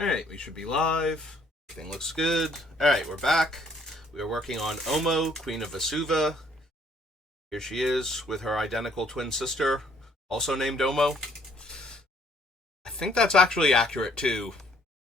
Alright, we should be live. Everything looks good. Alright, we're back. We are working on Omo, Queen of Vesuva. Here she is with her identical twin sister, also named Omo. I think that's actually accurate too.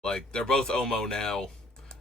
Like, they're both Omo now.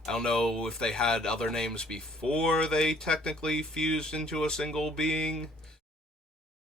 I don't know if they had other names before they technically fused into a single being,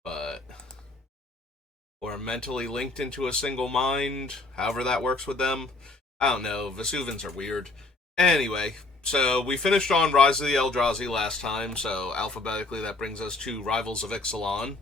but. Or mentally linked into a single mind, however that works with them. I don't know, Vesuvans are weird. Anyway, so we finished on Rise of the Eldrazi last time, so alphabetically that brings us to Rivals of Ixalan,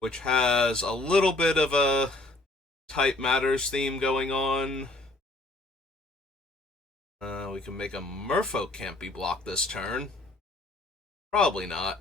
which has a little bit of a Type Matters theme going on. We can make a Merfolk can't be blocked this turn. Probably not.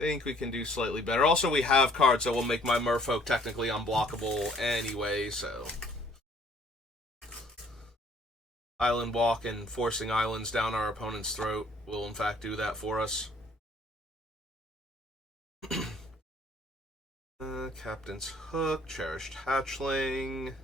I think we can do slightly better. Also, we have cards that will make my Merfolk technically unblockable anyway, so. Island Walk and forcing islands down our opponent's throat will in fact do that for us. Captain's Hook, Cherished Hatchling.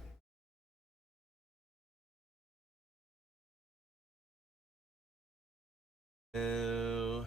No.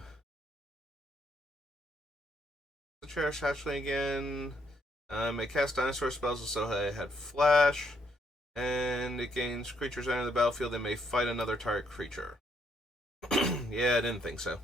The Cherished Hatchling again. May cast dinosaur spells until I had Flash. And it gains creatures enter the battlefield and may fight another target creature. Yeah, I didn't think so.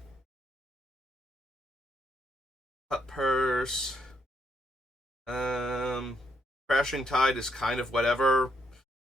Cut Purse. Crashing Tide is kind of whatever.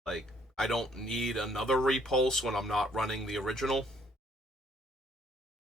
Like, I don't need another Repulse when I'm not running the original.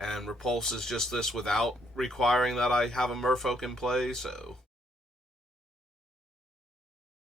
And Repulse is just this without requiring that I have a Merfolk in play, so.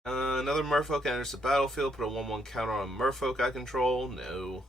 Another Merfolk enters the battlefield, put a 1/1 counter on a Merfolk I control. No.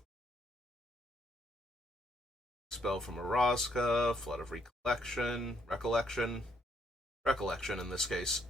Spell from Araska, Flood of Recollection. Recollection in this case.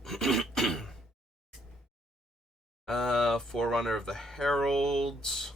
Forerunner of the Heralds.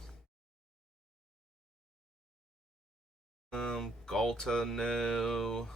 Galta, no.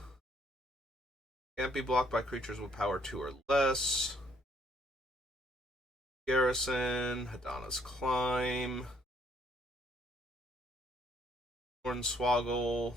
Can't be blocked by creatures with power 2 or less. Garrison, Hadana's Climb. Hornswoggle.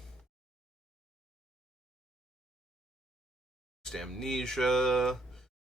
Amnesia.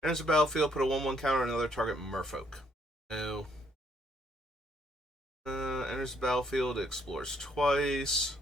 Enters the battlefield, put a 1/1 counter on another target Merfolk. No. Enters the battlefield, explores twice.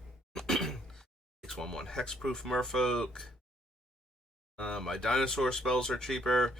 Takes 1/1 Hexproof Merfolk. My dinosaur spells are cheaper.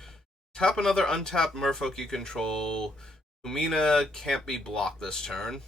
Tap another untapped Merfolk you control. Umina can't be blocked this turn.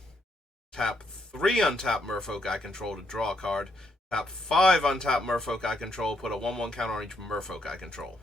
Tap 3 untapped Merfolk I control to draw a card. Tap 5 untapped Merfolk I control, put a 1/1 counter on each Merfolk I control.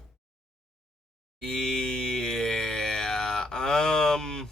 Yeah, I'm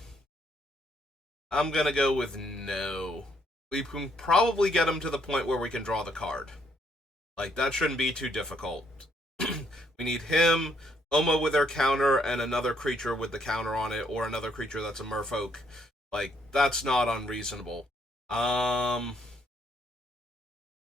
gonna go with no. We can probably get him to the point where we can draw the card. Like, that shouldn't be too difficult. We need him, Oma with their counter, and another creature with the counter on it, or another creature that's a Merfolk. Like, that's not unreasonable. But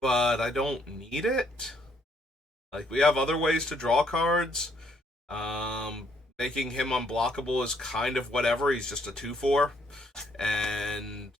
I don't need it. Like, we have other ways to draw cards. Making him unblockable is kind of whatever. He's just a 2/4. And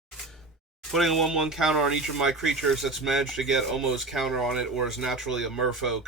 putting a 1/1 counter on each of my creatures that's managed to get Omo's counter on it or is naturally a Merfolk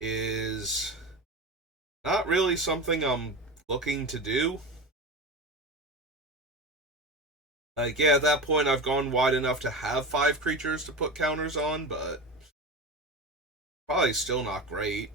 is not really something I'm looking to do. Like, yeah, at that point I've gone wide enough to have 5 creatures to put counters on, but probably still not great.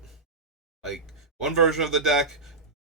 Like, one version of the deck,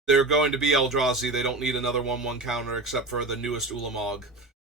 they're going to be Eldrazi. They don't need another 1/1 counter except for the newest Ulamog.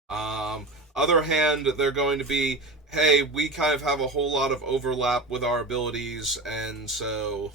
Other hand, they're going to be, hey, we kind of have a whole lot of overlap with our abilities, and so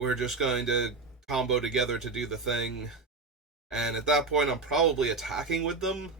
we're just going to combo together to do the thing. And at that point, I'm probably attacking with them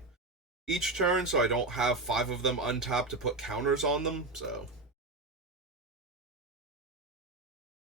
each turn, so I don't have 5 of them untapped to put counters on them, so.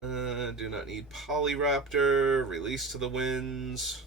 Do not need Polyraptor. Release to the winds.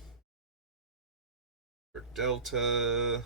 For Delta.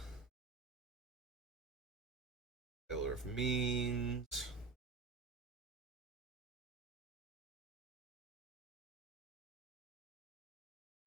Pillar of Means.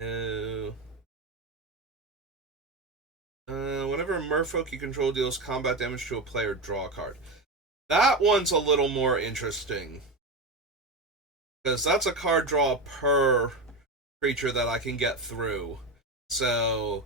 No. whenever a merfolk you control deals combat damage to a player, draw a card. That one's a little more interesting. Because that's a card draw per creature that I can get through. So,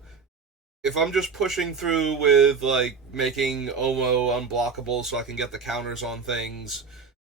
if I'm just pushing through with, like, making Omo unblockable so I can get the counters on things,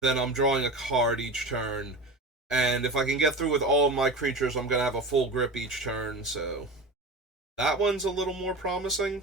then I'm drawing a card each turn. And if I can get through with all of my creatures, I'm going to have a full grip each turn, so... that one's a little more promising.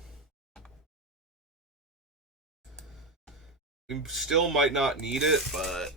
We still might not need it, but...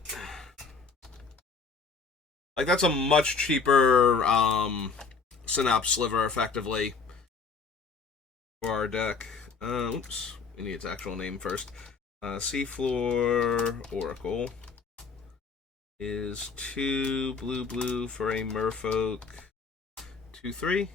like, that's a much cheaper, Synapse Sliver, effectively, for our deck. Oops. We need its actual name first. Seafloor Oracle is 2 blue for a merfolk. 2/3.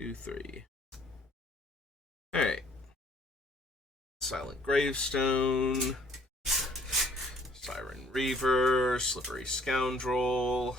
2/3. Alright. Silent Gravestone. Siren Reaver. Slippery Scoundrel.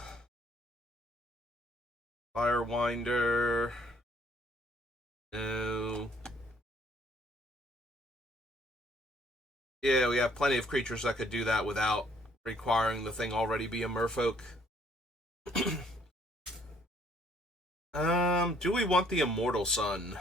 Firewinder. No. Yeah, we have plenty of creatures that could do that without requiring the thing already be a merfolk. Do we want the Immortal Sun?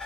I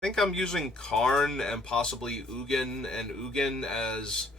think I'm using Karn and possibly Ugin and Ugin as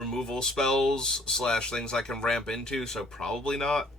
removal spells / things I can ramp into, so probably not.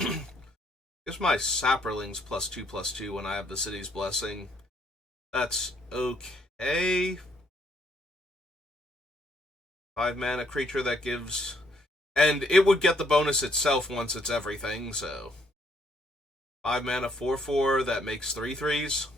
Guess my Saproling's +2/+2 when I have the City's Blessing. That's okay. 5 mana creature that gives... and it would get the bonus itself once it's everything, so... 5 mana 4/4 that makes 3/3s.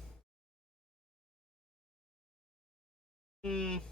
And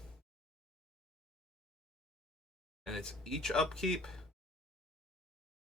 it's each upkeep.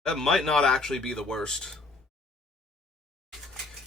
That might not actually be the worst.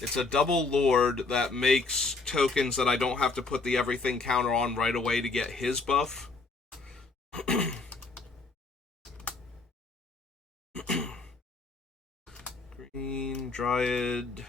It's a double Lord that makes tokens that I don't have to put the everything counter on right away to get his buff. Green Dryad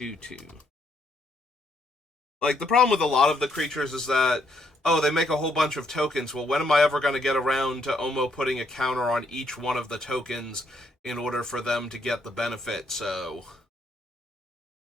2/2. Like, the problem with a lot of the creatures is that, oh, they make a whole bunch of tokens. Well, when am I ever going to get around to Omo putting a counter on each one of the tokens in order for them to get the benefit? So,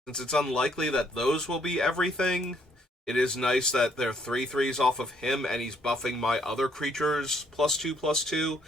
since it's unlikely that those will be everything, it is nice that they're 3/3s off of him, and he's buffing my other creatures +2/+2,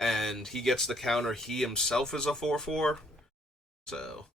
and he gets the counter. He himself is a 4/4. So,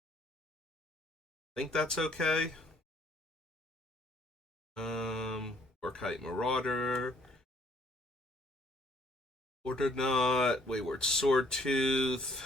I think that's okay. Orkite Marauder. Ordered Knot, Wayward Swordtooth,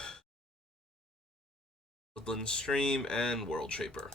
Woodland Stream, and World Shaper.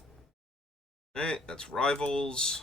Alright, that's Rivals.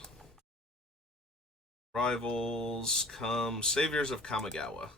Rivals come Saviors of Kamigawa.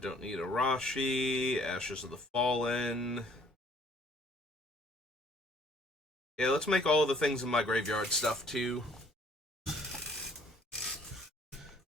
Don't need Arashi. Ashes of the Fallen. Yeah, let's make all of the things in my graveyard stuff, too.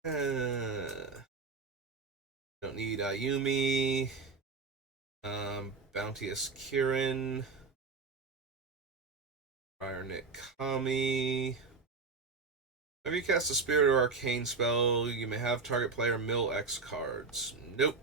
Don't need Ayumi. Bounteous Kirin. Ironit Kami. Whenever you cast a Spirit or Arcane spell, you may have target player mill X cards. Nope.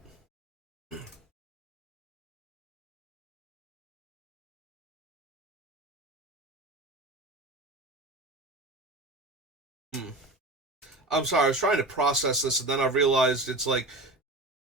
I'm sorry, I was trying to process this, and then I realized it's like,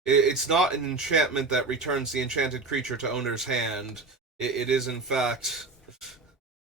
it's not an enchantment that returns the enchanted creature to owner's hand. It is, in fact,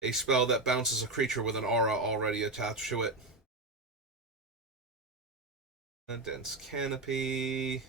a spell that bounces a creature with an aura already attached to it. A Dense Canopy.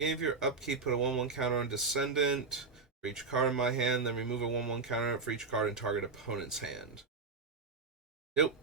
Give your upkeep, put a 1/1 counter on Descendant for each card in my hand, then remove a 1/1 counter for each card in target opponent's hand. Nope.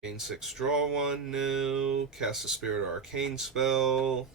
Gain 6, draw 1, no. Cast a Spirit or Arcane spell.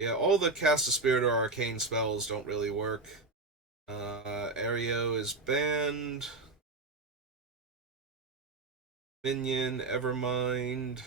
Yeah, all the cast a spirit or arcane spells don't really work. Aereo is banned. Minion, Evermind.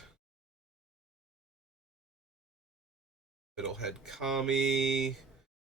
Fiddlehead Kami.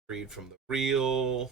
Freed from the Real.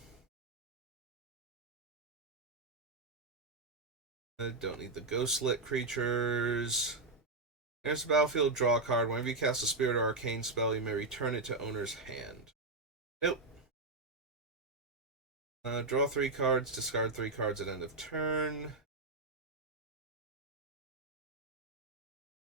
I don't need the Ghostlit creatures. There's the battlefield, draw a card. Whenever you cast a spirit or arcane spell, you may return it to owner's hand. Nope. Draw 3 cards, discard 3 cards at end of turn.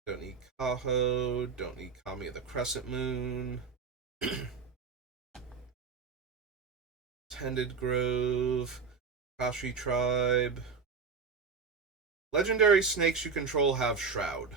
Don't need Kaho, don't need Kami of the Crescent Moon. Tended Grove, Kashi Tribe. Legendary snakes you control have Shroud.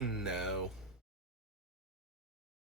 No.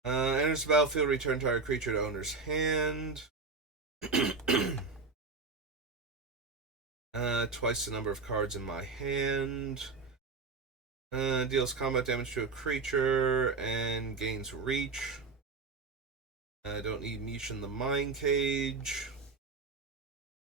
Enters the battlefield, return target creature to owner's hand. Twice the number of cards in my hand. Deals combat damage to a creature and gains reach. I don't need Mishin the Mind Cage.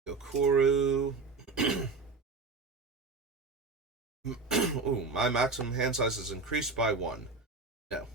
Yokuru. Ooh, my maximum hand size is increased by 1. No.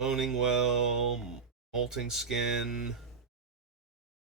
Moaning Well, Molting Skin,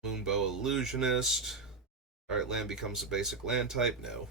Moonbow Illusionist. Target land becomes a basic land type. No.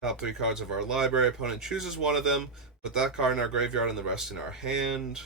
Top 3 cards of our library. Opponent chooses one of them. Put that card in our graveyard and the rest in our hand.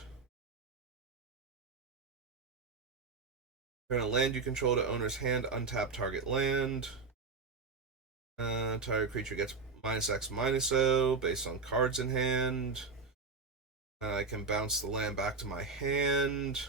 Turn a land you control to owner's hand. Untap target land. Target creature gets -X/-0 based on cards in hand. I can bounce the land back to my hand.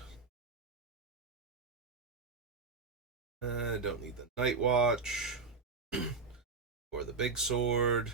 I don't need the Night Watch or the Big Sword.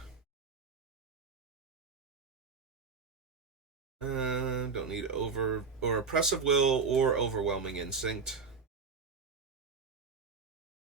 Don't need Oppressive Will or Overwhelming Instinct.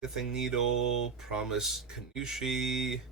Pithing Needle, Promise Kanushi,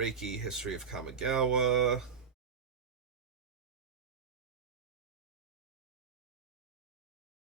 Reiki, History of Kamigawa.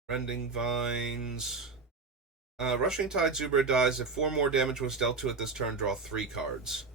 Rending Vines. Rushing Tide Zubra dies. If 4 more damage was dealt to it this turn, draw 3 cards.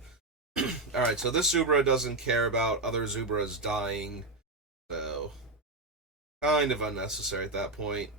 Alright, so this Zubra doesn't care about other Zubras dying, so kind of unnecessary at that point.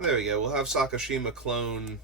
There we go. We'll have Sakashima clone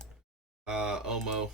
Omo.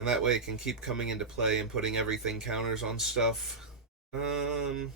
And that way it can keep coming into play and putting everything counters on stuff. Fill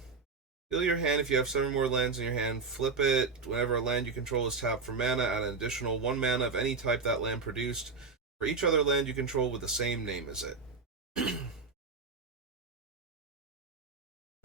your hand if you have 7 more lands in your hand. Flip it. Whenever a land you control is tapped for mana, add an additional 1 mana of any type that land produced for each other land you control with the same name as it.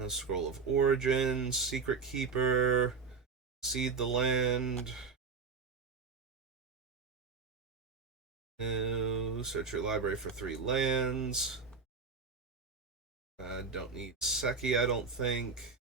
Scroll of Origins, Secret Keeper, Seed the Land. Search your library for 3 lands. Don't need Seki, I don't think.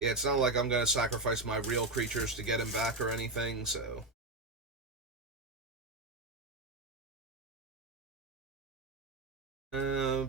Yeah, it's not like I'm going to sacrifice my real creatures to get him back or anything, so...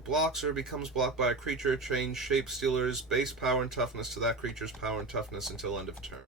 Blocks or becomes blocked by a creature. Change shape stealer's base power and toughness to that creature's power and toughness until end of turn.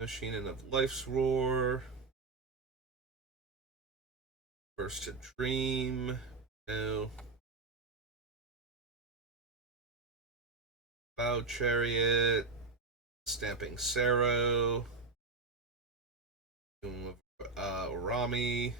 Machine of Life's Roar. First to Dream. No. Bow Chariot. Stamping Sarrow. Orami.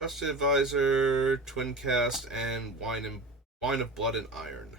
Trusted Advisor, Twin Cast, and Wine of Blood and Iron.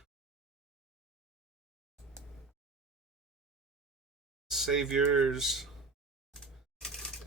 Saviors.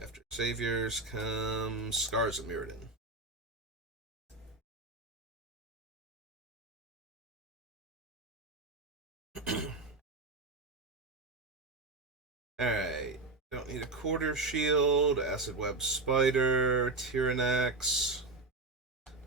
After Saviors comes Scars of Mirrodin. Alright. Don't need a Quarter Shield, Acid Web Spider, Tyrannax,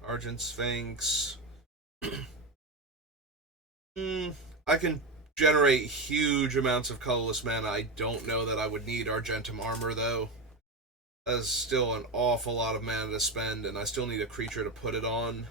Argent Sphinx. I can generate huge amounts of colorless mana. I don't know that I would need Argentum Armor, though. That's still an awful lot of mana to spend, and I still need a creature to put it on.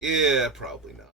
Yeah, probably not.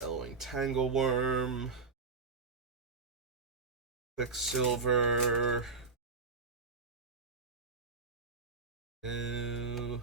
Bellowing Tangleworm. Quicksilver. No.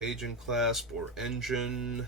Agent Clasp or Engine.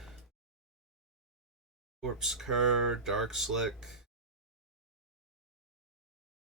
Corpse Cur. Dark Slick.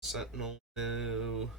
Sentinel. No.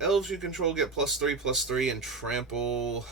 Elves you control get +3/+3 and trample.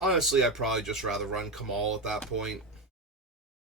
Honestly, I'd probably just rather run Kamal at that point.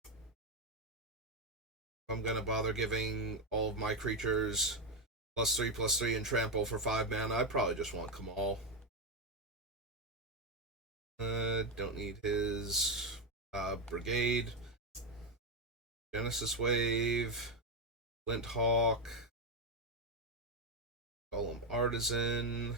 If I'm gonna bother giving all of my creatures +3/+3 and trample for 5 mana, I probably just want Kamal. Don't need his Brigade. Genesis Wave. Flint Hawk. Golem Artisan.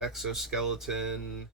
Exoskeleton.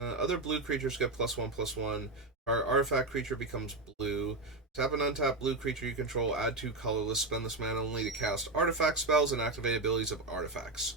Other blue creatures get +1/+1. Our artifact creature becomes blue. Tap an untapped blue creature you control, add 2 colorless, spend this mana only to cast artifact spells and activate abilities of artifacts.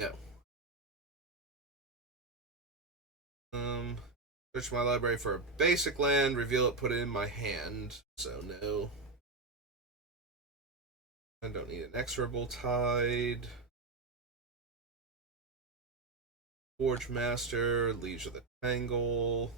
No. Search my library for a basic land, reveal it, put it in my hand. So no. I don't need an Inexorable Tide. Forge Master, Liege of the Tangle.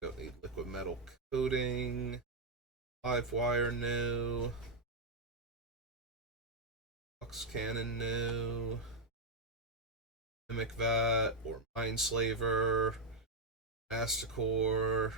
Don't need Liquid Metal Coating. Live Wire, no. Flux Cannon, no. Mimic Vat or Mindslaver. Masticore.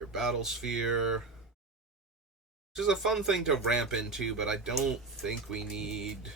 Your Battle Sphere. Which is a fun thing to ramp into, but I don't think we need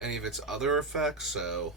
any of its other effects, so.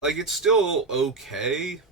Like, it's still okay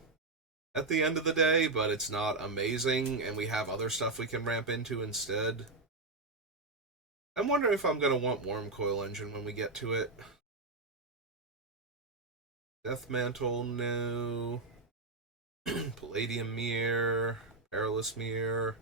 at the end of the day, but it's not amazing, and we have other stuff we can ramp into instead. I'm wondering if I'm going to want Wormcoil Engine when we get to it. Death Mantle, no. Palladium Mirror, Perilous Mirror,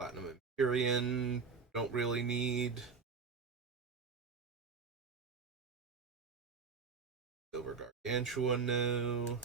Platinum Empyrean, don't really need. Silver Gargantua, no.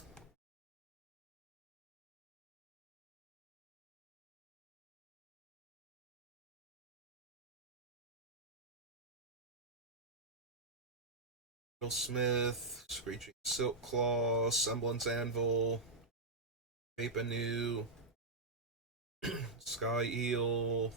Smith, Screeching Silk Claw, Semblance Anvil, Ape-Anu, Sky Eel.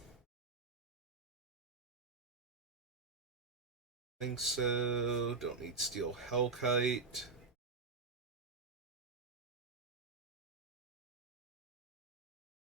Think so. Don't need Steel Hellkite.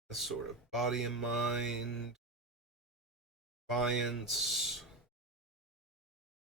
A sort of Body and Mind. Defiance.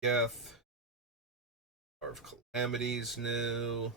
Geth. Of Calamities, no.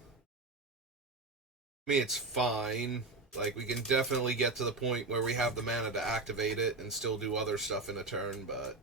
I mean, it's fine. Like, we can definitely get to the point where we have the mana to activate it and still do other stuff in a turn, but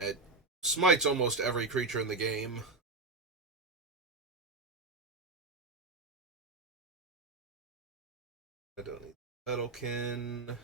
it smites almost every creature in the game. I don't need Metalkin.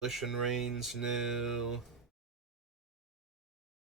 Volition Reigns, no.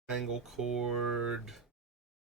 Tangle Cord.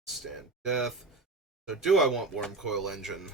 Stand Death. So do I want Wormcoil Engine?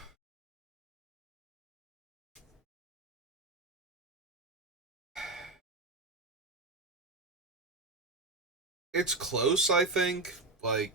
It's close, I think. Like,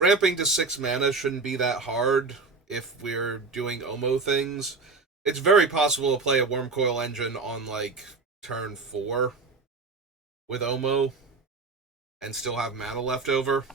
ramping to 6 mana shouldn't be that hard if we're doing Omo things. It's very possible to play a Wormcoil Engine on, like, turn 4 with Omo and still have mana left over.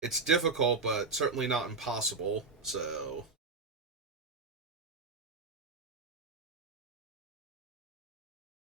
It's difficult, but certainly not impossible, so.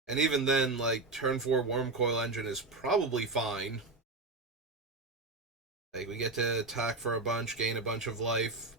And even then, like, turn 4 Worm Coil Engine is probably fine. Like, we get to attack for a bunch, gain a bunch of life.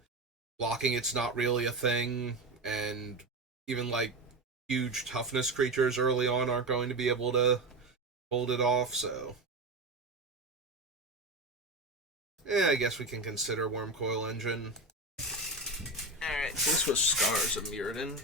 Blocking it's not really a thing, and even, like, huge toughness creatures early on aren't going to be able to hold it off, so... Yeah, I guess we can consider Worm Coil Engine. Alright, this was Scars of Mirrodin.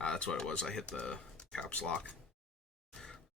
That's what it was. I hit the caps lock.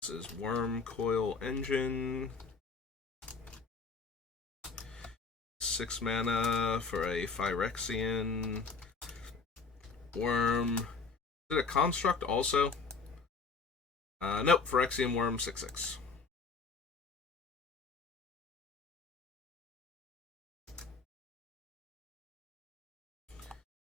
This is Worm Coil Engine. 6 mana for a Phyrexian. Worm. Is it a construct also? Nope, Phyrexian Worm 6/6.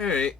Alright.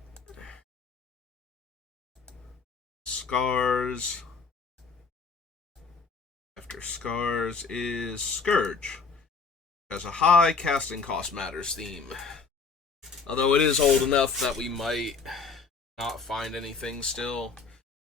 Scars. After Scars is Scourge. It has a high casting cost matters theme. Although it is old enough that we might not find anything still.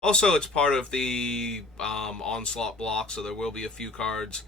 Also, it's part of the Onslaught block, so there will be a few cards.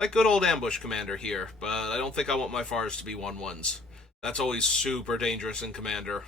Like good old Ambush Commander here, but I don't think I want my Fars to be 1/1s. That's always super dangerous in Commander.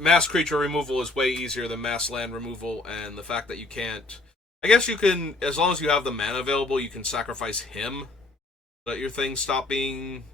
Mass creature removal is way easier than mass land removal, and the fact that you can't... I guess you can, as long as you have the mana available, you can sacrifice him, so that your things stop being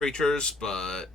creatures, but...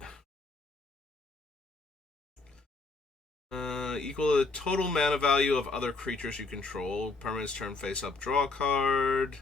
equal to the total mana value of other creatures you control. Permanent's turn face up, draw a card.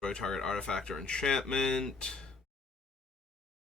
Destroy target artifact or enchantment.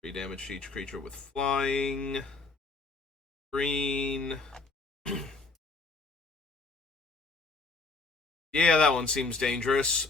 3 damage to each creature with flying. Green. Yeah, that one seems dangerous.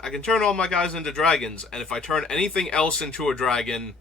I can turn all my guys into dragons, and if I turn anything else into a dragon,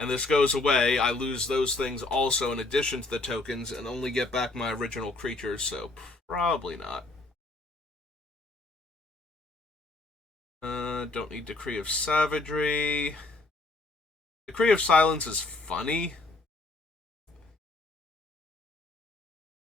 and this goes away, I lose those things also in addition to the tokens, and only get back my original creatures, so probably not. Don't need Decree of Savagery. Decree of Silence is funny,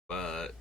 but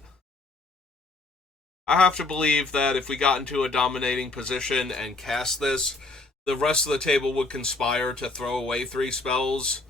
I have to believe that if we got into a dominating position and cast this, the rest of the table would conspire to throw away 3 spells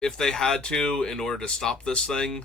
if they had to in order to stop this thing.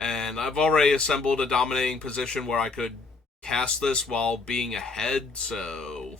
And I've already assembled a dominating position where I could cast this while being ahead, so...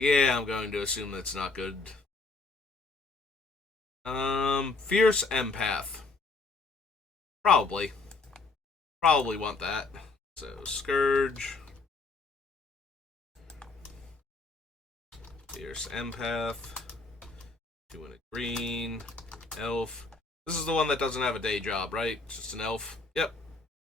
yeah, I'm going to assume that's not good. Fierce Empath. Probably. Probably want that. So, Scourge. Fierce Empath. 2 and a green. Elf. This is the one that doesn't have a day job, right? It's just an elf. Yep.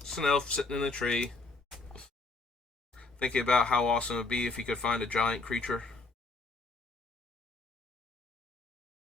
Just an elf sitting in a tree. Thinking about how awesome it would be if he could find a giant creature.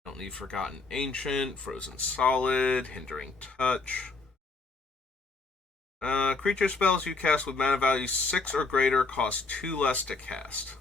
Don't need Forgotten Ancient, Frozen Solid, Hindering Touch. Creature spells you cast with mana value 6 or greater cost 2 less to cast.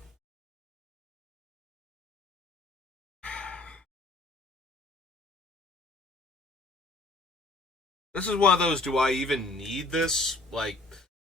This is one of those, do I even need this? Like,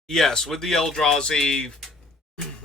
yes, with the Eldrazi,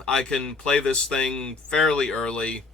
I can play this thing fairly early,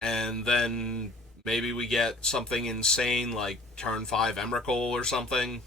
and then maybe we get something insane like turn 5 Emrakul or something.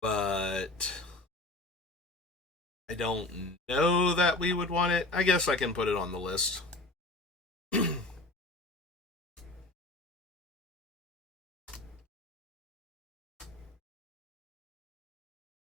But I don't know that we would want it. I guess I can put it on the list.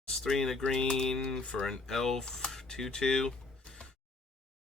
It's 3 and a green for an elf 2/2.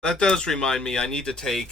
That does remind me, I need to take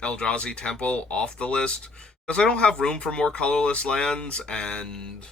Eldrazi Temple off the list, because I don't have room for more colorless lands, and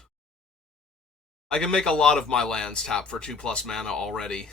I can make a lot of my lands tap for 2+ mana already,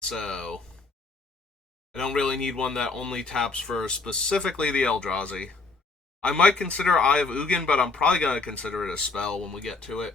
so I don't really need one that only taps for specifically the Eldrazi. I might consider Eye of Ugin, but I'm probably going to consider it a spell when we get to it.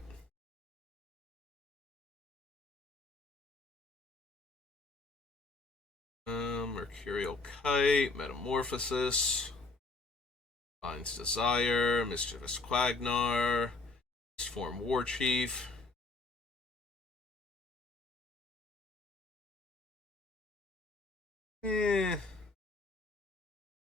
Mercurial Kite, Metamorphosis, Finds Desire, Mischievous Quagnar, Form War Chief. Eh.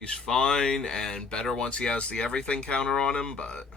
He's fine and better once he has the everything counter on him, but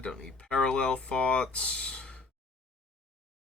don't need Parallel Thoughts.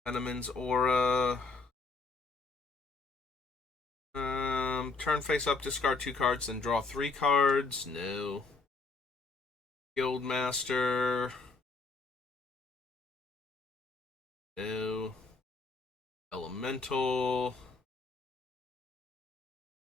Venom's Aura. Turn face up, discard 2 cards, then draw 3 cards. No. Guildmaster. No. Elemental.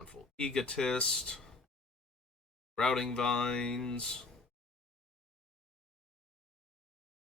Full Egotist. Routing Vines.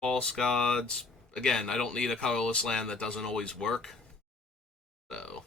False Gods. Again, I don't need a colorless land that doesn't always work. So,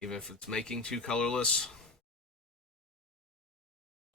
even if it's making 2 colorless.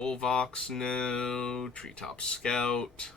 Volvox, no. Treetop Scout.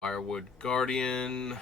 Firewood Guardian.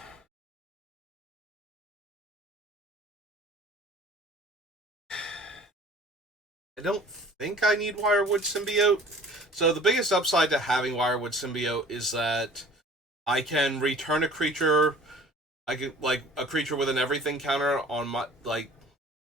I don't think I need Wirewood Symbiote. So the biggest upside to having Wirewood Symbiote is that I can return a creature. I can, like, a creature with an everything counter on my,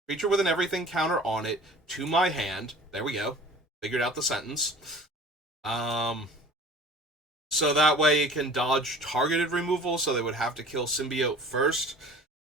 creature with an everything counter on it to my hand. There we go. Figured out the sentence. So that way it can dodge targeted removal, so they would have to kill Symbiote first.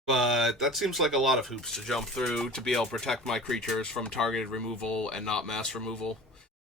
But that seems like a lot of hoops to jump through to be able to protect my creatures from targeted removal and not mass removal.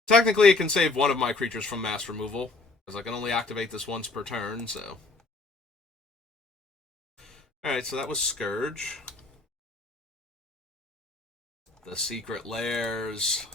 Technically, it can save one of my creatures from mass removal, because I can only activate this once per turn, so. Alright, so that was Scourge. The Secret Lairs.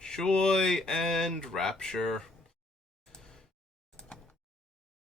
Joy and Rapture.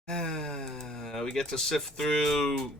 We get to sift through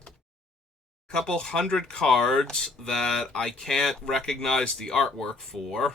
couple hundred cards that I can't recognize the artwork for.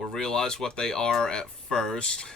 Or realize what they are at first.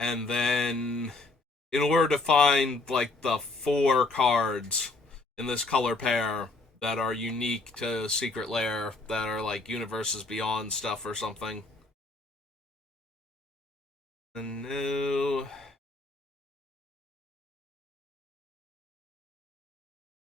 And then, in order to find, like, the 4 cards in this color pair that are unique to Secret Lair, that are, like, Universes Beyond stuff or something. No.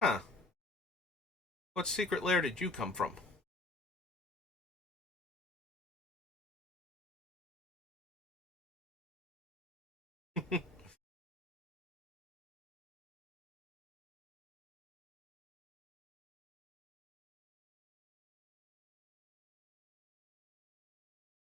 Huh. What Secret Lair did you come from?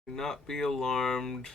Do not be alarmed.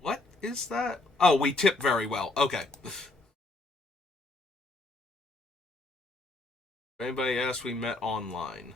What is that? Oh, we tip very well. Okay. If anybody asks, we met online.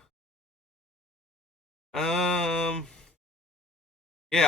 Yeah,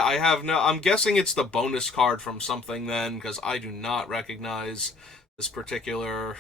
I have no. I'm guessing it's the bonus card from something then, because I do not recognize this particular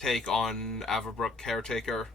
take on Averbrook Caretaker.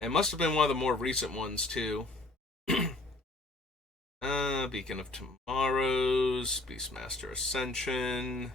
It must have been one of the more recent ones too. Beacon of Tomorrows, Beastmaster Ascension.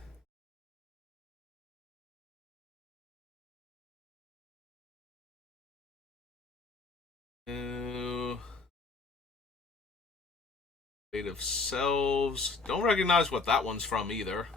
Fate of Selves. Don't recognize what that one's from either.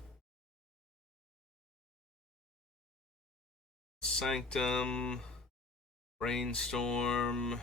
Sanctum. Brainstorm.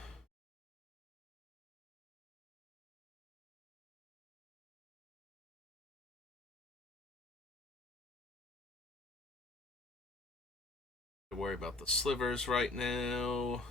Don't worry about the slivers right now.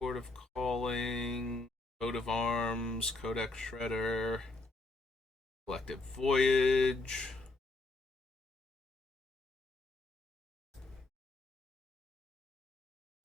Court of Calling. Coat of Arms. Codex Shredder. Collective Voyage.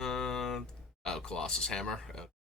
Oh, Colossus Hammer.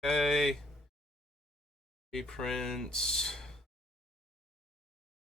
Okay. Reprints.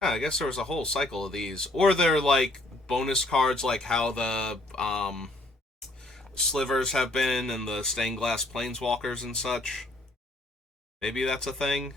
I guess there was a whole cycle of these. Or they're like bonus cards, like how the slivers have been and the stained glass planeswalkers and such. Maybe that's a thing.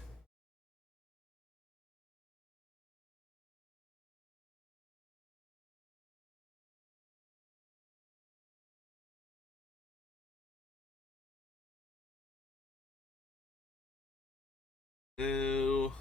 New.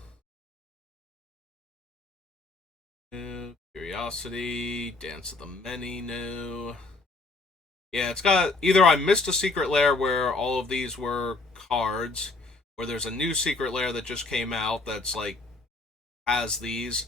New. Curiosity. Dance of the Many. New. Yeah, it's got either I missed a secret lair where all of these were cards, or there's a new secret lair that just came out that's like has these,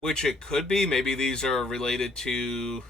which it could be. Maybe these are related to.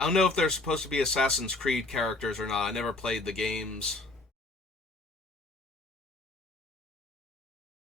I don't know if they're supposed to be Assassin's Creed characters or not. I never played the games.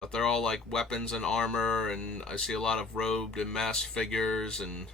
But they're all like weapons and armor, and I see a lot of robed and masked figures and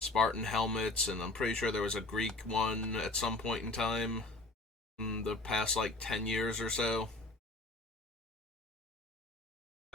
Spartan helmets, and I'm pretty sure there was a Greek one at some point in time in the past like 10 years or so.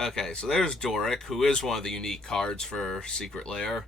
Okay, so there's Doric, who is one of the unique cards for Secret Lair.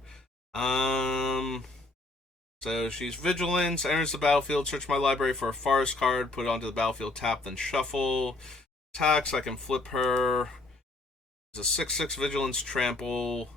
Um, so she's Vigilance, enters the battlefield, search my library for a forest card, put it onto the battlefield, tap, then shuffle. Attacks, I can flip her. It's a 6/6 Vigilance Trample.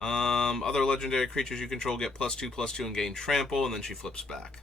Other legendary creatures you control get +2/+2 and gain trample, and then she flips back.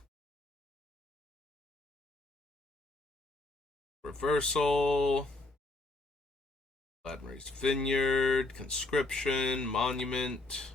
Reversal. Vladimire's Vineyard, Conscription, Monument.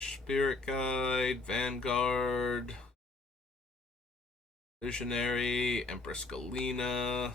Spirit Guide, Vanguard. Visionary, Empress Galena.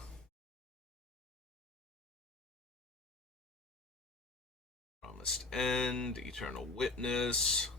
Promised End, Eternal Witness.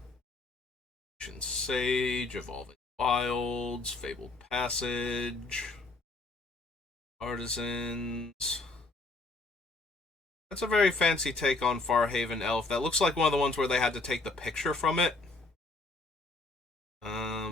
Ancient Sage, Evolving Wilds, Fabled Passage. Artisans. That's a very fancy take on Farhaven Elf. That looks like one of the ones where they had to take the picture from it.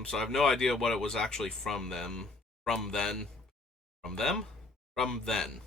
So I have no idea what it was actually from them. From then. From them? From then.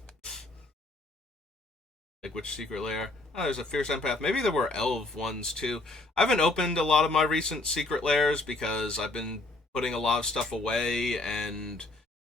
Like which secret lair? Oh, there's a Fierce Empath. Maybe there were elf ones too. I haven't opened a lot of my recent secret lairs because I've been putting a lot of stuff away, and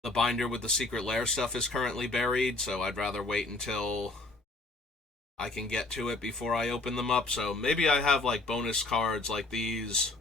the binder with the secret lair stuff is currently buried, so I'd rather wait until I can get to it before I open them up. So maybe I have like bonus cards like these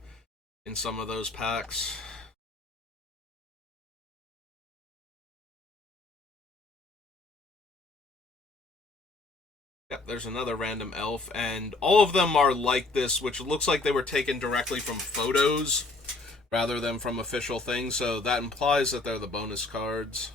in some of those packs. Yep, there's another random elf, and all of them are like this, which looks like they were taken directly from photos rather than from official things, so that implies that they're the bonus cards.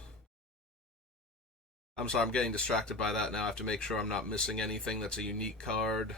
I'm sorry, I'm getting distracted by that now. I have to make sure I'm not missing anything that's a unique card.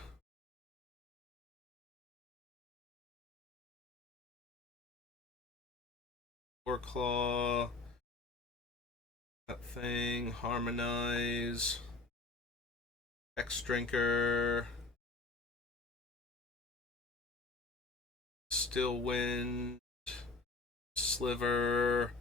Warclaw. That thing. Harmonize. X-Drinker. Still Wind. Sliver.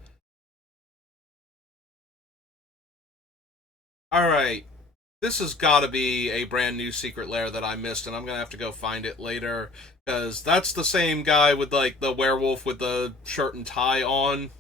Alright. This has got to be a brand new secret lair that I missed, and I'm going to have to go find it later, because that's the same guy with, like, the werewolf with the shirt and tie on.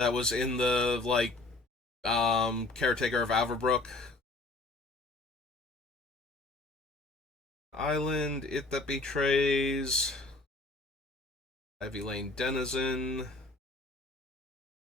That was in the, like, Caretaker of Averbrook. Island, It That Betrays. Ivy Lane Denizen.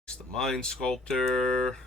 It's the Mind Sculptor.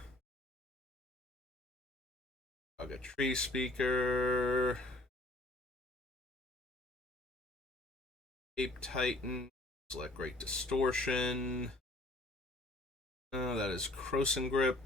Saga Tree Speaker. Ape Titan. Select Great Distortion. That is Croson Grip.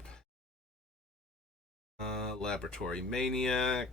Laboratory Maniac.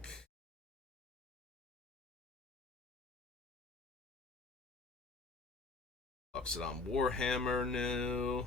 Oxidon Warhammer new.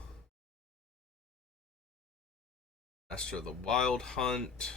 Master of the Wild Hunt.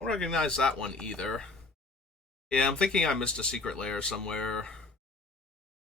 I don't recognize that one either. Yeah, I'm thinking I missed a secret lair somewhere.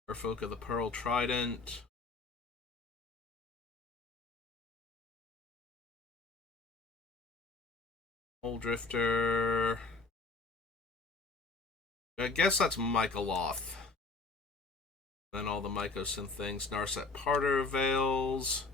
Or Folk of the Pearl Trident. Old Drifter. I guess that's Mycoloth. Then all the Mycosynth things. Narset Parter Veils.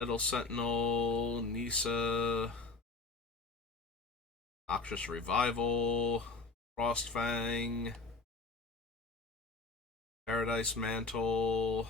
Metal Sentinel. Nisa. Noxious Revival. Frostfang. Paradise Mantle.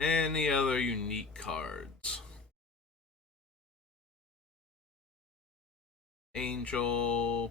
Any other unique cards? Angel.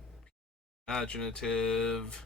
Imaginative.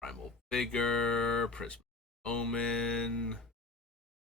Primal Vigor. Prismatic Omen.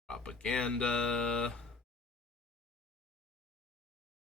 Propaganda.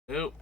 Nope.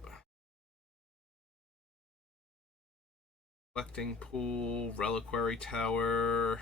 Collecting Pool, Reliquary Tower,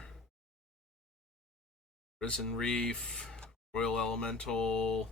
Risen Reef, Royal Elemental,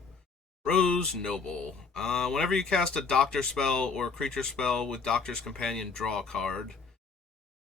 Rose Noble. Whenever you cast a Doctor spell or a creature spell with Doctor's Companion, draw a card.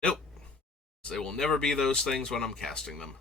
Nope. They will never be those things when I'm casting them.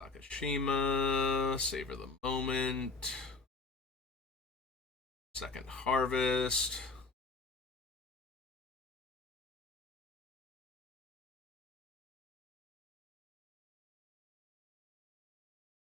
Takashima, Savor the Moment, Second Harvest.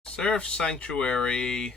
Seraph Sanctuary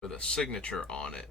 with a signature on it.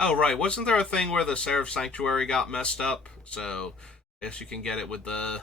Oh, right. Wasn't there a thing where the Seraph Sanctuary got messed up? So, I guess you can get it with the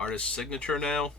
artist's signature now.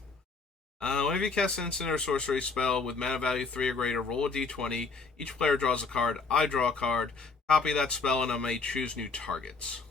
Whenever you cast an instant or sorcery spell with mana value 3 or greater, roll a d20. Each player draws a card. I draw a card. Copy that spell, and I may choose new targets.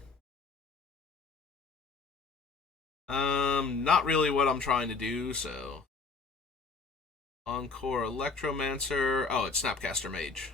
Not really what I'm trying to do, so... Encore Electromancer. Oh, it's Snapcaster Mage.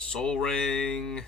Soul Ring.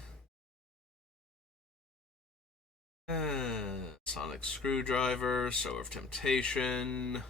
Sonic Screwdriver. Sower of Temptation.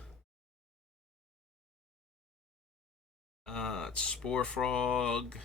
It's Spore Frog.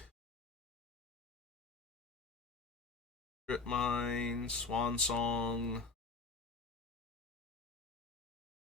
Strip Mine, Swan Song,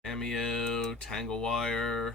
Cameo, Tangle Wire,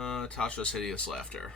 Tasha's Hideous Laughter,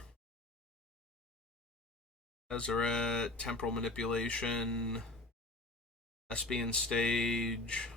Deseret, Temporal Manipulation, Espion Stage,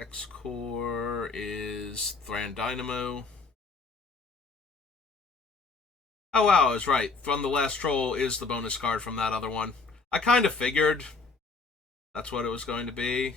X-Core is Thran Dynamo. Oh wow, I was right. From the Last Troll is the bonus card from that other one. I kind of figured that's what it was going to be.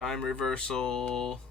Time Reversal.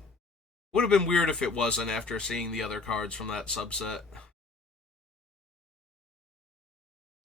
Would have been weird if it wasn't after seeing the other cards from that subset.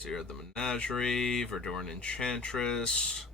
Seer of the Menagerie, Verdoran Enchantress,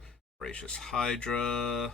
Voracious Hydra,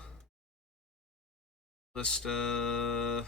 Lista.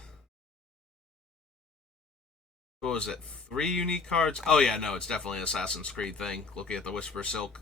What was it? 3 unique cards? Oh yeah, no, it's definitely an Assassin's Creed thing. Looking at the Whisper Silk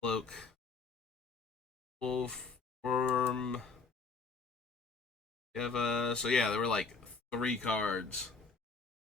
Cloak. Wolf, Worm. So yeah, there were like 3 cards.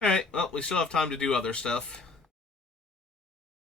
Alright, well, we still have time to do other stuff.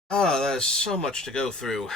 Ah, that is so much to go through.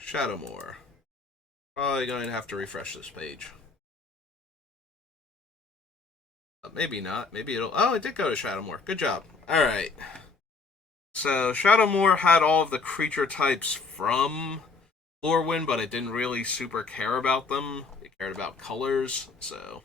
Shadowmoor. Probably going to have to refresh this page. Maybe not. Maybe it'll... Oh, it did go to Shadowmoor. Good job. Alright. So, Shadowmoor had all of the creature types from Lorwyn, but it didn't really super care about them. It cared about colors, so...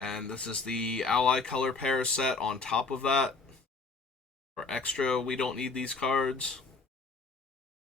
And this is the ally color pair set on top of that. For extra, we don't need these cards.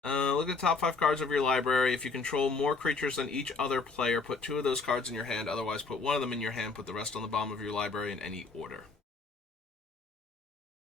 Look at the top 5 cards of your library. If you control more creatures than each other player, put 2 of those cards in your hand. Otherwise, put 1 of them in your hand. Put the rest on the bottom of your library in any order.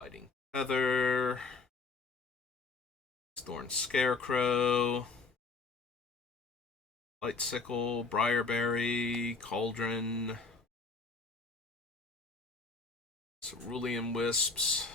Fighting Feather. Thorn Scarecrow. Light Sickle. Briarberry. Cauldron. Cerulean Wisps.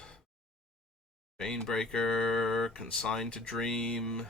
Chainbreaker, Consigned to Dream.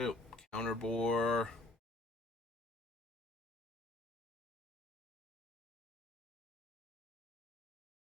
Nope. Counterbore.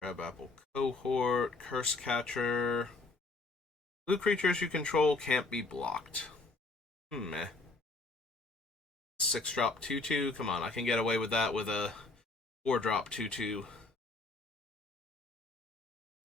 Crabapple Cohort, Curse Catcher. Blue creatures you control can't be blocked. Eh. 6-drop 2/2. Come on, I can get away with that with a 4-drop 2/2.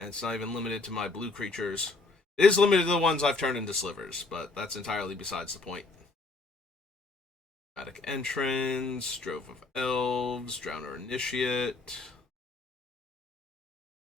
And it's not even limited to my blue creatures. It is limited to the ones I've turned into slivers, but that's entirely besides the point. Dramatic Entrance, Drove of Elves, Drowner Initiate,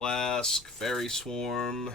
Flask, Fairy Swarm,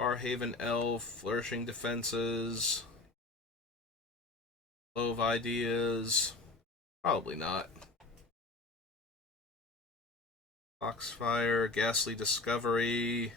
Farhaven Elf, Flourishing Defenses, Flow of Ideas. Probably not. Foxfire, Ghastly Discovery,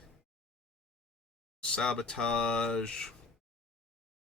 Sabotage,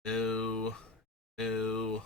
no, no,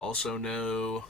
also no.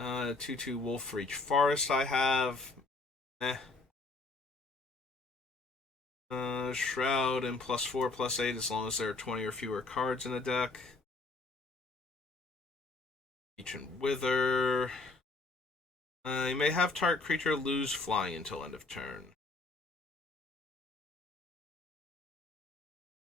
2/2 Wolfreach Forest I have. Shroud and +4/+8 as long as there are 20 or fewer cards in the deck. Ancient Wither. You may have target creature lose flying until end of turn.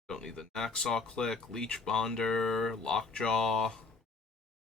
Don't need the Naxaw Click, Leech Bonder, Lockjaw,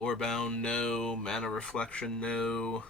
Warbound, no. Mana Reflection, no.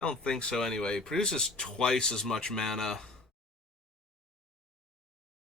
I don't think so anyway. It produces twice as much mana.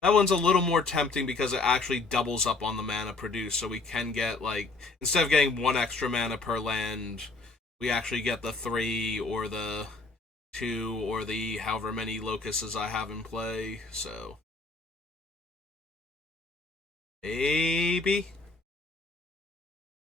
That one's a little more tempting because it actually doubles up on the mana produced, so we can get, like, instead of getting 1 extra mana per land, we actually get the 3 or the 2 or the however many locusts I have in play, so. Maybe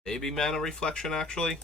Mana Reflection, actually.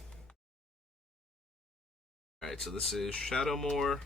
Alright, so this is Shadowmoor.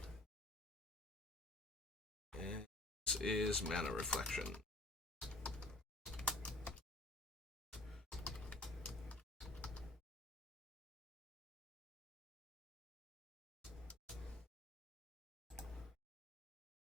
And this is Mana Reflection.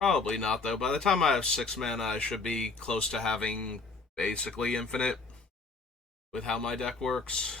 Probably not, though. By the time I have 6 mana, I should be close to having basically infinite with how my deck works.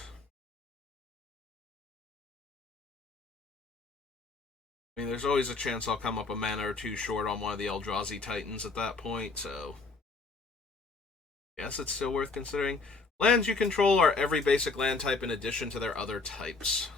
I mean, there's always a chance I'll come up a mana or 2 short on one of the Eldrazi Titans at that point, so. Yes, it's still worth considering. Lands you control are every basic land type in addition to their other types.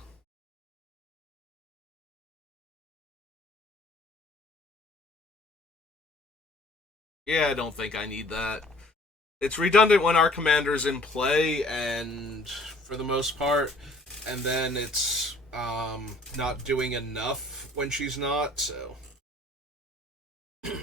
Yeah, I don't think I need that. It's redundant when our commander's in play, and for the most part, and then it's not doing enough when she's not, so. Put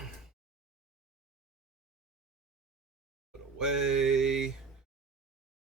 away.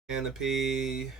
Canopy.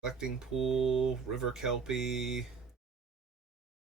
Collecting Pool. River Kelpie.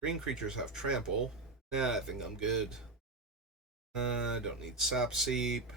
Green creatures have trample. Yeah, I think I'm good. Don't need Sap Seep.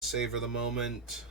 Savor the moment.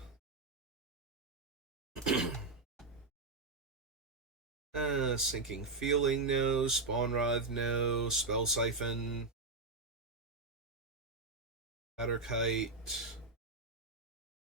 Sinking Feeling, no. Spawn Writhe, no. Spell Siphon. Batterkite.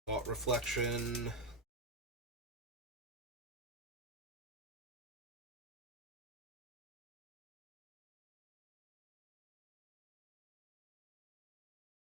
Thought Reflection.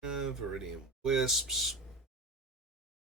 Viridian Wisps.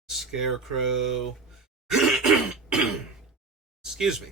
Scarecrow. Excuse me.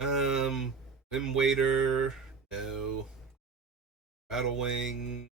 Limb Waiter. No. Battlewing.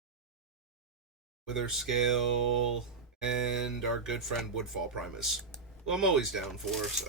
Wither Scale. And our good friend Woodfall Primus. Who I'm always down for, so.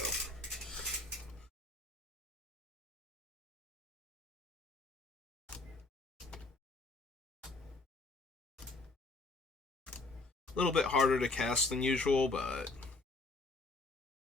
A little bit harder to cast than usual, but.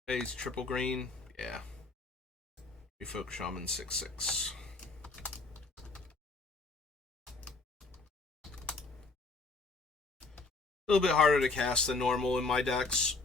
Hey, he's triple green. Yeah. Refolk Shaman 6/6. A little bit harder to cast than normal in my decks,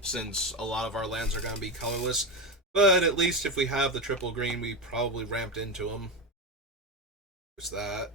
since a lot of our lands are going to be colorless. But at least if we have the triple green, we probably ramped into them. There's that.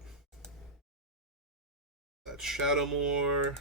That's Shadowmoor.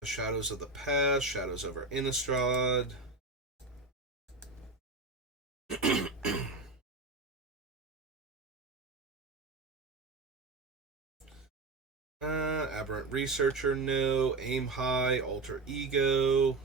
The Shadows of the Past, Shadows over Innistrad. Aberrant Researcher, no. Aim High, Alter Ego.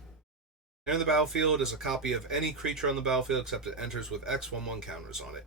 Enter the battlefield is a copy of any creature on the battlefield except it enters with X11 counters on it.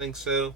Think so.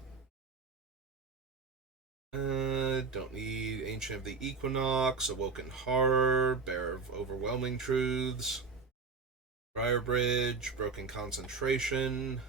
Don't need Ancient of the Equinox, Awoken Horror, Bearer of Overwhelming Truths, Briar Bridge, Broken Concentration,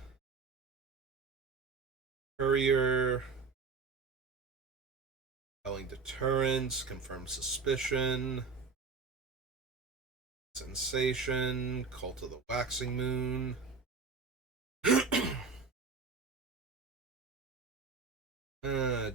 Courier, Compelling Deterrence, Confirm Suspicion, Sensation, Cult of the Waxing Moon.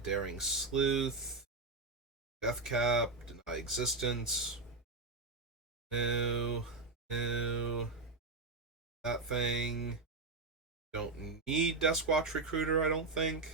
Daring Sleuth, Death Cap, Deny Existence. No, no. That thing. Don't need Desk Watch Recruiter, I don't think.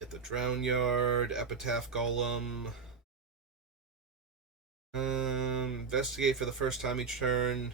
Get the Drown Yard, Epitaph Golem. Investigate for the first time each turn.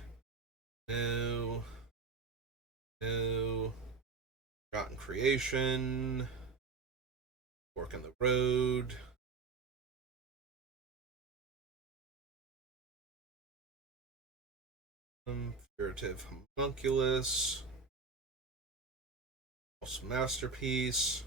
No. No. Rotten Creation. Fork in the Road. Figurative Homunculus. False Masterpiece.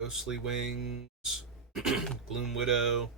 Ghostly Wings. Gloom Widow.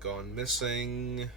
Gone Missing.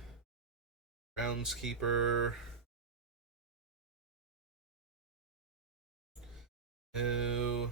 Groundskeeper. No.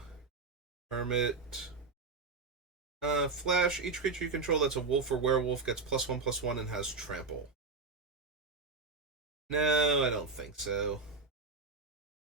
Hermit. Flash. Each creature you control that's a wolf or werewolf gets +1/+1 and has trample. No, I don't think so.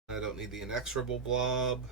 I don't need the Inexorable Blob.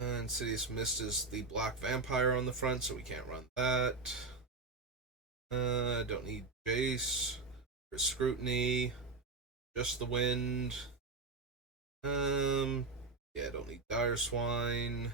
Insidious Mist is the black vampire on the front, so we can't run that. Don't need Jace. For Scrutiny. Just the Wind. Yeah, don't need Dire Swine.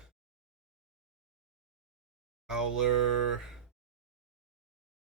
Howler.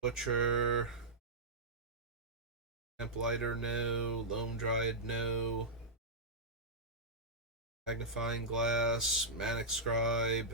Butcher. Lamplighter, no. Loam Dryad, no. Magnifying Glass. Manic Scribe.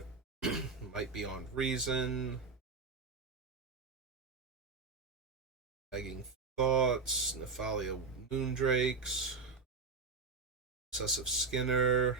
Might be on Reason. Lagging Thoughts. Nephalia Moondrakes. Obsessive Skinner.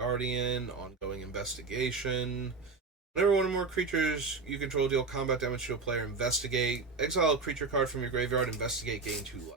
Guardian. Ongoing Investigation. Whenever one or more creatures you control deal combat damage to a player, investigate. Exile a creature card from your graveyard, investigate, gain 2 life.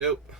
Nope.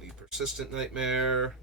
Need Persistent Nightmare.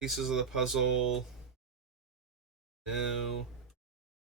Pieces of the Puzzle. No.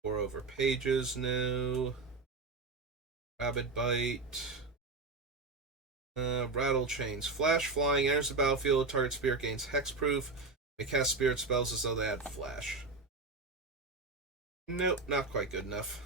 4 over Pages, no. Rabid Bite. Rattle Chains. Flash Flying enters the battlefield. Target spirit gains Hexproof. May cast spirit spells as though they had Flash. Nope, not quite good enough.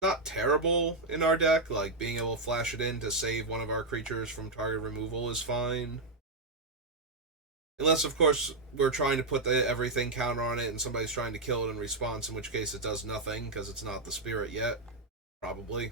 Not terrible in our deck, like being able to flash it in to save one of our creatures from target removal is fine. Unless, of course, we're trying to put the everything counter on it and somebody's trying to kill it in response, in which case it does nothing because it's not the spirit yet. Probably.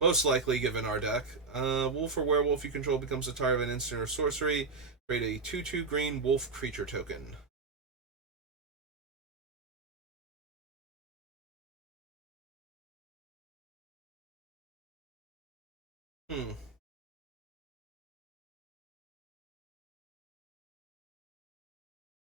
Most likely, given our deck. Wolf or werewolf you control becomes a target of an instant or sorcery. Create a 2/2 green wolf creature token.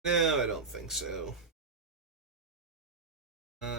No, I don't think so.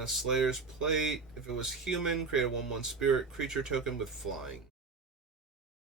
Slayer's Plate. If it was human, create a 1/1 spirit creature token with flying.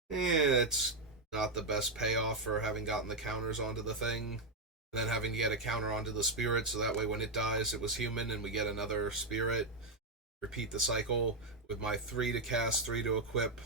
It's not the best payoff for having gotten the counters onto the thing. And then having to get a counter onto the spirit, so that way when it dies, it was human and we get another spirit. Repeat the cycle with my 3 to cast, 3 to equip.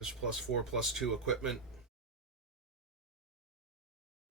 There's +4/+2 equipment.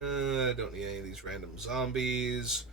I don't need any of these random zombies.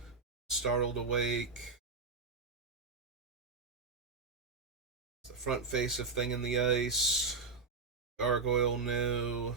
Startled Awake. front face of Thing in the Ice. Gargoyle, no.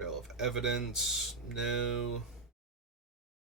Trail of Evidence, no.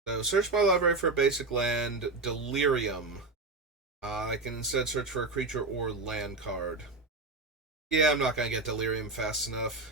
So search my library for a basic land. Delirium. I can instead search for a creature or land card. Yeah, I'm not going to get Delirium fast enough.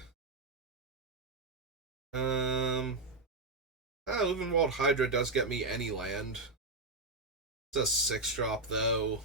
Living Hydra does get me any land. It's a 6-drop, though.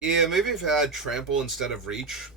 Yeah, maybe if it had Trample instead of Reach.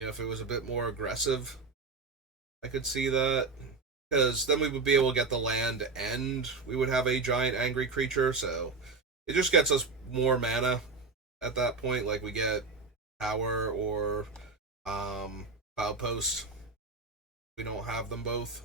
You know, if it was a bit more aggressive, I could see that. Because then we would be able to get the land and we would have a giant angry creature, so it just gets us more mana at that point. Like, we get Power or Cloud Post. We don't have them both.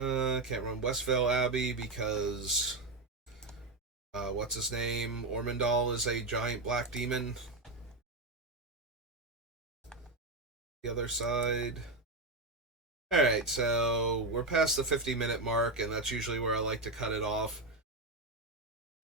Can't run Westvale Abbey because what's his name? Ormondal is a giant black demon. The other side. Alright, so we're past the 50-minute mark, and that's usually where I like to cut it off.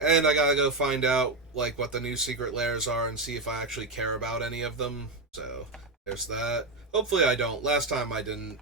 And I gotta go find out, like, what the new secret lairs are and see if I actually care about any of them. So, there's that. Hopefully I don't. Last time I didn't.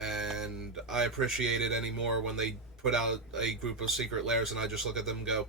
And I appreciate it anymore when they put out a group of secret lairs and I just look at them and go,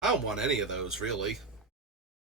I don't want any of those, really.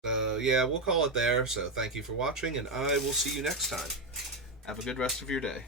So, yeah, we'll call it there. So, thank you for watching, and I will see you next time. Have a good rest of your day.